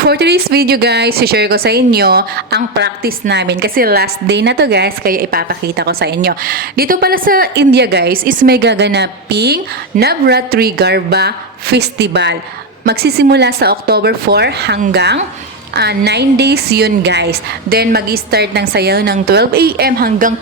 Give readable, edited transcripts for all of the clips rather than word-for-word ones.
For today's video guys, share ko sa inyo ang practice namin kasi last day na to guys, kaya ipapakita ko sa inyo. Dito pala sa India guys is may gaganaping Navratri Garba Festival. Magsisimula sa October 4 hanggang 9 days yun guys. Then mag-start ng sayaw ng 12 AM hanggang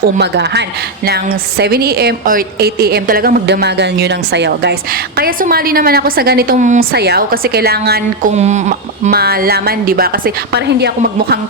umagahan ng 7 AM or 8 AM. Talagang magdamagan yun ng sayaw guys. Kaya sumali naman ako sa ganitong sayaw kasi kailangan kong malaman, di ba? Kasi para hindi ako magmukhang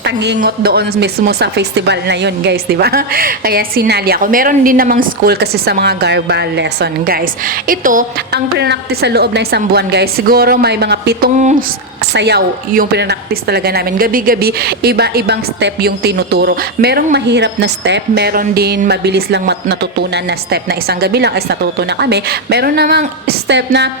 tangingot doon mismo sa festival na yun guys, di ba? Kaya sinali ako. Meron din namang school kasi sa mga garba lesson guys. Ito, ang pinanaktis sa loob ng isang buwan guys, siguro may mga 7 sayaw yung pinanaktis talaga namin. Gabi-gabi, iba-ibang step yung tinuturo. Merong mahirap na step, meron din mabilis lang natutunan na step na isang gabi lang is natutunan kami. Meron namang step na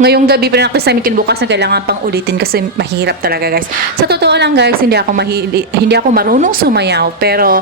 ngayong gabi pinanaktis namin, kinubukas na kailangan pang ulitin kasi mahirap talaga guys. Sa totoo lang guys, hindi ako marunong sumayaw, pero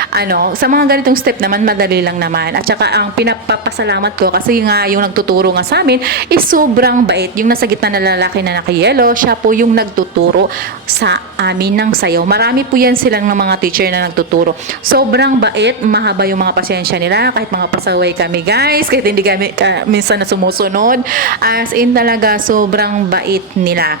sa mga ganitong step naman madali lang naman. At saka ang pinapapasalamat ko kasi nga yung nagtuturo nga sa amin is sobrang bait. Yung nasa gitna na lalaki na nakayelo, siya po yung nagtuturo sa amin ng sayaw. Marami po yan silang ng mga teacher na nagtuturo. Sobrang bait, mahaba yung mga pasensya nila, kahit mga pasaway kami guys, kahit hindi kami minsan na sumusunod. As in talaga, sobrang bait nila.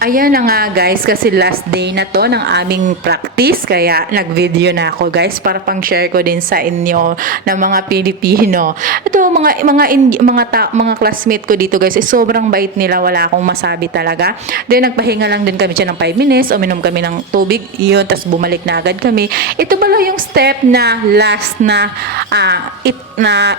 Ayan na nga guys, kasi last day na to ng aming practice, kaya nag-video na ako guys para pang-share ko din sa inyo ng mga Pilipino. Ito mga classmate ko dito guys, sobrang bait nila, wala akong masabi talaga. Then nagpahinga lang din kami dyan ng 5 minutes, uminom kami ng tubig, yun, tapos bumalik na agad kami. Ito pala yung step na last na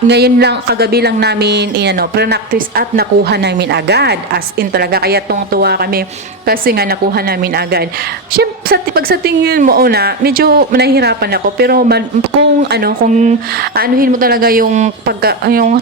ngayon lang, kagabi lang namin practice at nakuha namin agad. As in talaga, kaya tuwang-tuwa kami kasi nga nakuha namin agad. Siyempre, pag sa tingin mo medyo nahihirapan ako, pero kung anuhin mo talaga yung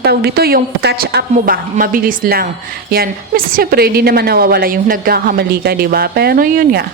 tawag dito, yung catch up mo ba, mabilis lang. Yan. Siyempre, hindi naman nawawala yung nagkakamali ka, di ba? Pero yun nga,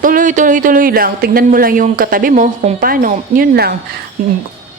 tuloy lang. Tignan mo lang yung katabi mo kung paano, yun lang.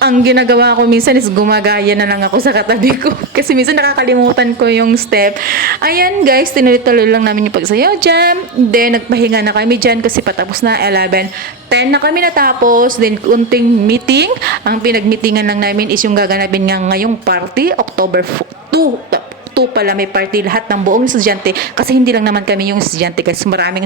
Ang ginagawa ko minsan is gumagaya na lang ako sa katabi ko. Kasi minsan nakakalimutan ko yung step. Ayan guys, tinuloy-tuloy lang namin yung pagsayaw dyan. Then nagpahinga na kami dyan kasi patapos na 11:10 na kami natapos. Then kunting meeting. Ang pinag-meetingan lang namin is yung gaganapin nga ngayong party, October 2 pala may party lahat ng buong estudyante kasi hindi lang naman kami yung estudyante kasi maraming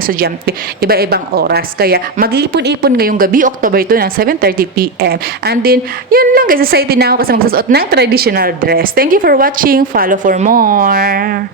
estudyante, iba-ibang oras, kaya mag-iipon-ipon ngayong gabi October 2 ng 7:30 PM. And then yun lang guys, excited na ako kasi magsusuot ng traditional dress. Thank you for watching, follow for more.